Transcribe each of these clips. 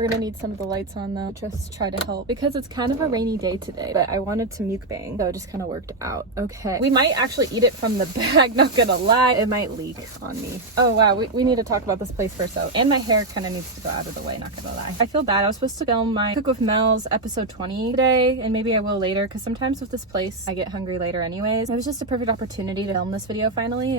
We're gonna need some of the lights on though, just try to help because it's kind of a rainy day today, but I wanted to mukbang, so it just kind of worked out. Okay, we might actually eat it from the bag, not gonna lie. It might leak on me. Oh wow, we need to talk about this place first though, and my hair kind of needs to go out of the way, not gonna lie. I feel bad. I was supposed to film my Cook with Mel's episode 20 today, and maybe I will later, because sometimes with this place I get hungry later anyways. It was just a perfect opportunity to film this video finally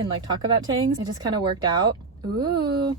and like talk about Chang's. It just kind of worked out. Ooh.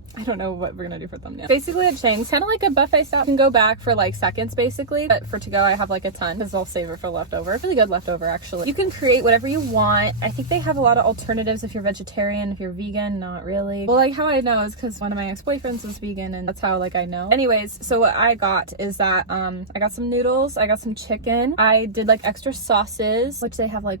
I don't know what we're gonna do for thumbnail. Basically at Chang's, kind of like a buffet style. You can go back for like seconds basically, but for to go I have like a ton because I'll save it for leftover. Really good leftover actually. You can create whatever you want. I think they have a lot of alternatives if you're vegetarian. If you're vegan, not really. Well, like how I know is because one of my ex-boyfriends was vegan, and that's how like I know. Anyways, so what I got is that I got some noodles, I got some chicken, I did like extra sauces, which they have like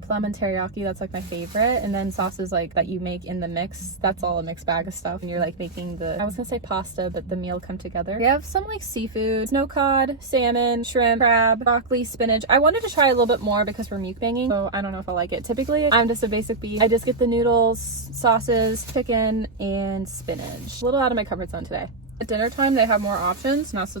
plum and teriyaki, that's like my favorite, and then sauces like that you make in the mix. That's all a mixed bag of stuff, and you're like making the, I was gonna say pasta, but the meal come together. We have some like seafood, snow cod, salmon, shrimp, crab, broccoli, spinach. I wanted to try a little bit more because we're mukbanging, so I don't know if I like it. Typically, I'm just a basic beef. I just get the noodles, sauces, chicken, and spinach. A little out of my comfort zone today. At dinner time, they have more options. Now's the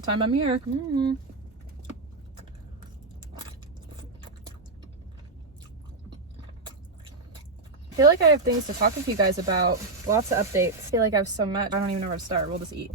time I'm here. I feel like I have things to talk with you guys about. Lots of updates. I feel like I have so much. I don't even know where to start. We'll just eat.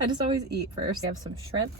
I just always eat first. We have some shrimp.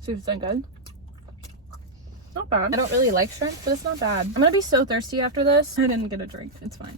Soup's so good. Not bad. I don't really like shrimp, but it's not bad. I'm gonna be so thirsty after this. I didn't get a drink. It's fine.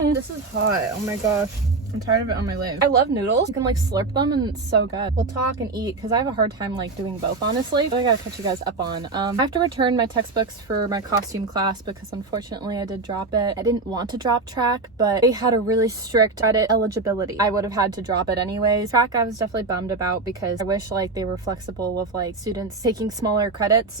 This is hot. Oh my gosh. I'm tired of it on my leg. I love noodles. You can like slurp them and it's so good. We'll talk and eat because I have a hard time like doing both honestly. So I gotta catch you guys up on. I have to return my textbooks for my costume class because unfortunately I did drop it. I didn't want to drop track, but they had a really strict credit eligibility. I would have had to drop it anyways. Track I was definitely bummed about because I wish like they were flexible with like students taking smaller credits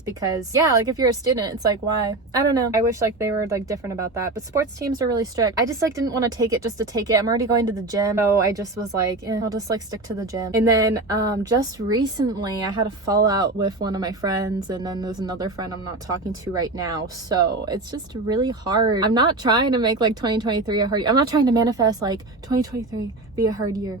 because yeah, like if you're a student, it's like why? I don't know. I wish like they were like different about that. But sports teams are really strict. I just like didn't want to take it just to take it. I'm already going to the gym, so I just was like I'll just like stick to the gym. And then just recently I had a fallout with one of my friends, and then there's another friend I'm not talking to right now, so it's just really hard. I'm not trying to make like 2023 a hard, I'm not trying to manifest like 2023 be a hard year.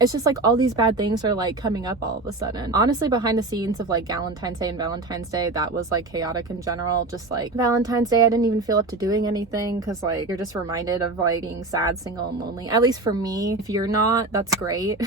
It's just like all these bad things are like coming up all of a sudden. Honestly, behind the scenes of like Galentine's Day and Valentine's Day, that was like chaotic in general. Just like Valentine's Day, I didn't even feel up to doing anything because like you're just reminded of like being sad, single, and lonely. At least for me. If you're not, that's great.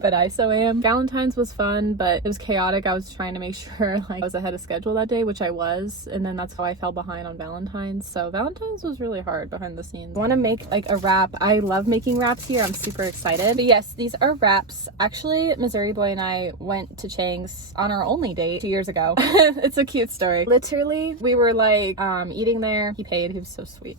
But I so am. Valentine's was fun, but it was chaotic. I was trying to make sure like I was ahead of schedule that day, which I was, and then that's how I fell behind on Valentine's. So Valentine's was really hard behind the scenes. I want to make like a wrap. I love making wraps here. I'm super excited. But yes, these are wraps. Actually, Missouri Boy and I went to Chang's on our only date 2 years ago. It's a cute story. Literally, we were like eating there. He paid. He was so sweet.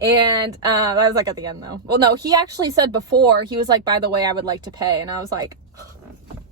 And that was like at the end though. Well, no, he actually said before, he was like, by the way, I would like to pay. And I was like,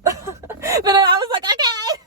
but I was like, okay.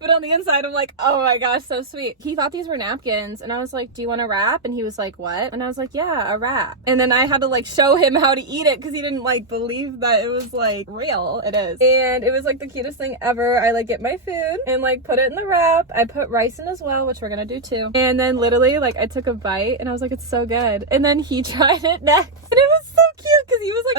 But on the inside, I'm like, oh my gosh, so sweet. He thought these were napkins, and I was like, do you want a wrap? And he was like, what? And I was like, yeah, a wrap. And then I had to like show him how to eat it because he didn't like believe that it was like real. It is. And it was like the cutest thing ever. I like get my food and like put it in the wrap. I put rice in as well, which we're gonna do too. And then literally like I took a bite and I was like, it's so good. And then he tried it next. And it was so cute because he was like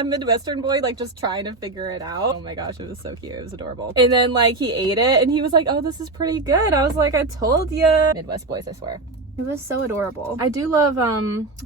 a Midwestern boy, like just trying to figure it out. Oh my gosh, it was so cute. It was adorable. And then like he ate it and he was like, oh, this is pretty good. I was like, I told ya. Midwest boys, I swear. It was so adorable. I do love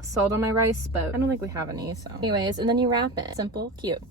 salt on my rice, but I don't think we have any, so. Anyways, and then you wrap it. Simple, cute.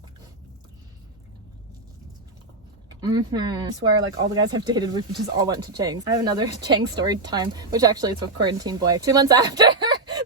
I swear, like, all the guys I've dated, we just all went to Chang's. I have another Chang story time, which actually is with Quarantine Boy. 2 months after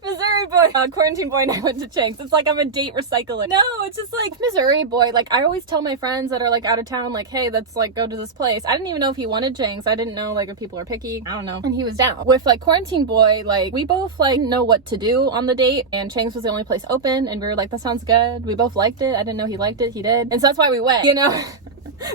Missouri Boy, Quarantine Boy and I went to Chang's. It's like I'm a date recycler. No, it's just like Missouri Boy. Like, I always tell my friends that are like out of town, like, hey, let's like go to this place. I didn't even know if he wanted Chang's. I didn't know like if people are picky. I don't know. And he was down. With like Quarantine Boy, like we both like know what to do on the date, and Chang's was the only place open, and we were like, that sounds good. We both liked it. I didn't know he liked it. He did. And so that's why we went, you know?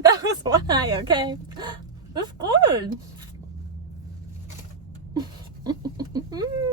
That was why, okay? It's good.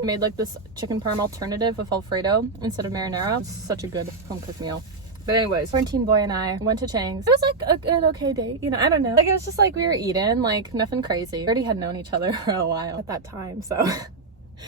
Made like this chicken parm alternative with Alfredo instead of marinara. It's such a good home cooked meal. But anyways, Quarantine Boy and I went to Chang's. It was like a good, okay date. You know, I don't know. Like, it was just like we were eating, like nothing crazy. We already had known each other for a while at that time, so.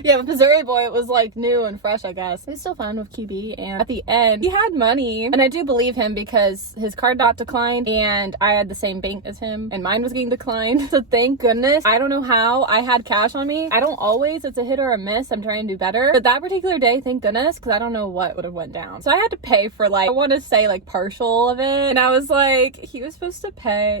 Yeah, with Missouri Boy, it was like new and fresh, I guess. He was still fun with QB, and at the end, he had money, and I do believe him because his card got declined, and I had the same bank as him, and mine was getting declined. So thank goodness. I don't know how I had cash on me. I don't always. It's a hit or a miss. I'm trying to do better. But that particular day, thank goodness, because I don't know what would have went down. So I had to pay for like, I want to say like partial of it, and I was like, he was supposed to pay.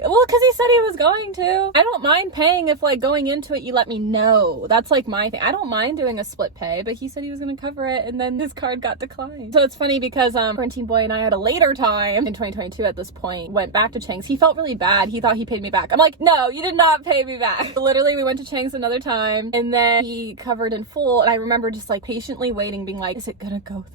Well, because he said he was going to. I don't mind paying if like going into it, you let me know. That's like my thing. I don't mind doing a split pay, but he said he was going to cover it, and then his card got declined. So it's funny because Quarantine Boy and I, at a later time in 2022 at this point, went back to Chang's. He felt really bad. He thought he paid me back. I'm like, no, you did not pay me back. Literally, we went to Chang's another time, and then he covered in full, and I remember just like patiently waiting, being like, is it gonna go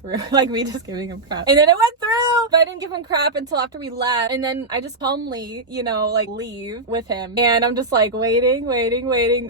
through? Like me just giving him crap, and then it went through, but I didn't give him crap until after we left, and then I just calmly, you know, like leave with him, and I'm just like waiting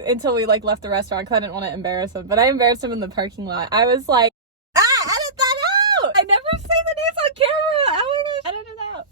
until we like left the restaurant because I didn't want to embarrass him, but I embarrassed him in the parking lot. I was like, edit that out! I never say the names on camera. Oh my gosh, edit it out.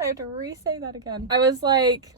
I have to re-say that again. I was like,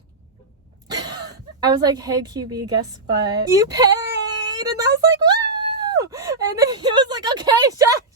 hey QB, guess what? You paid! And I was like, woo! And then he was like, okay, shush!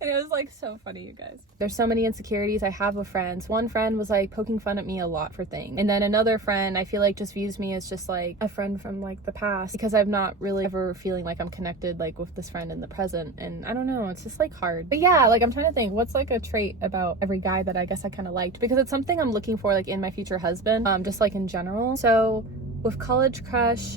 And it was like so funny, you guys. There's so many insecurities I have with friends. One friend was like poking fun at me a lot for things, and then another friend I feel like just views me as just like a friend from like the past, because I'm not really ever feeling like I'm connected like with this friend in the present, and I don't know, it's just like hard. But yeah, like I'm trying to think what's like a trait about every guy that I guess I kind of liked, because it's something I'm looking for like in my future husband, just like in general. So with college crush,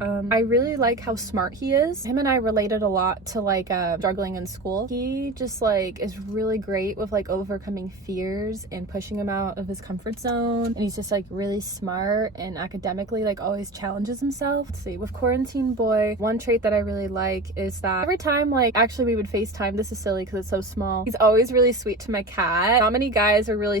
I really like how smart he is. Him and I related a lot to like struggling in school. He just like is really great with like overcoming fears and pushing him out of his comfort zone, and he's just like really smart and academically like always challenges himself. Let's see, with Quarantine Boy, one trait that I really like is that every time like actually we would FaceTime, this is silly because it's so small, he's always really sweet to my cat. Not many guys are really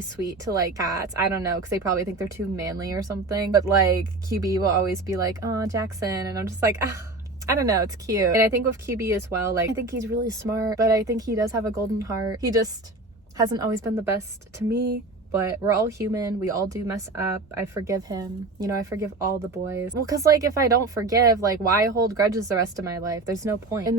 sweet to like cats. I don't know, because they probably think they're too manly or something, but like QB will always be like, oh Jackson, and I'm just like, ah, I don't know, it's cute. And I think with QB as well, like I think he's really smart, but I think he does have a golden heart. He just hasn't always been the best to me, but we're all human. We all do mess up. I forgive him. You know, I forgive all the boys. Well, because like if I don't forgive, like why hold grudges the rest of my life? There's no point. And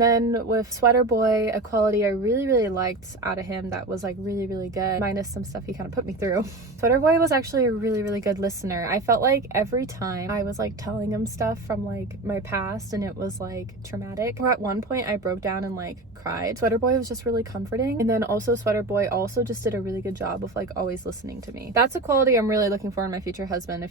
then with Sweater Boy, a quality I really liked out of him that was like really good, minus some stuff he kind of put me through. Sweater Boy was actually a really good listener. I felt like every time I was like telling him stuff from like my past and it was like traumatic, or at one point I broke down and like cried, Sweater Boy was just really comforting. And then also Sweater Boy also just did a really good job of like always listening to me. That's a quality I'm really looking for in my future husband. If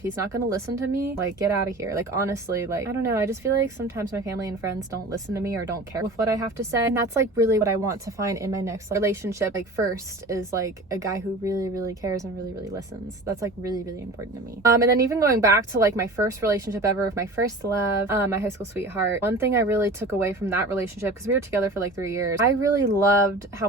he's not going to listen to me, like get out of here. Like honestly, like I don't know, I just feel like sometimes my family and friends don't listen to me or don't care with what I have to say, and that's like really what I want to find in my next relationship. Like first is like a guy who really cares and really listens. That's like really important to me. And then even going back to like my first relationship ever with my first love, my high school sweetheart, one thing I really took away from that relationship, because we were together for like 3 years, I really loved how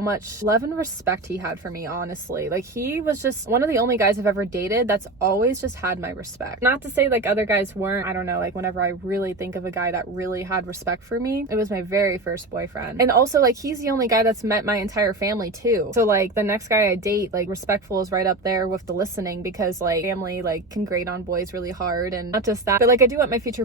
much love and respect he had for me, honestly. Like he was just one of the only guys I've ever dated that's always just had my respect. Not to say like other guys weren't. I don't know, like whenever I really think of a guy that really had respect for me, it was my very first boyfriend. And also like he's the only guy that's met my entire family too. So like the next guy I date, like respectful is right up there with the listening, because like family like can grate on boys really hard. And not just that, but like I do want my future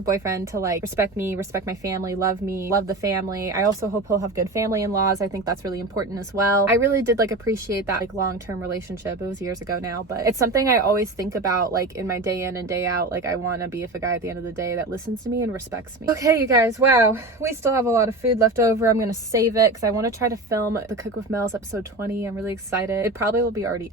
boyfriend to like respect me, respect my family, love me, love the family. I also hope he'll have good family in-laws. I think that's really important as well. I really did like appreciate that like long-term relationship. It was years ago now, but it's something I always think about like in my day in and day out. Like I want to be with a guy at the end of the day that listens to me and respects me. Okay, you guys, wow, we still have a lot of food left over. I'm gonna save it because I want to try to film the Cook with Mel's episode 20. I'm really excited. It probably will be already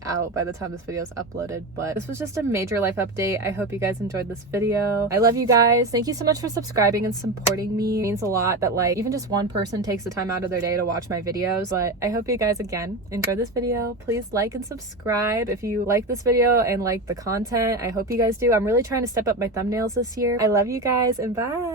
out by the time this video is uploaded, but this was just a major life update. I hope you guys enjoyed this video. I love you guys. Thank you so much for subscribing and supporting me. It means a lot that like even just one person takes the time out of their day to watch my videos. But I hope you guys again enjoyed this video. Please like and subscribe if you like this video and like the content. I hope you guys do. I'm really trying to step up my thumbnails this year. I love you guys, and bye.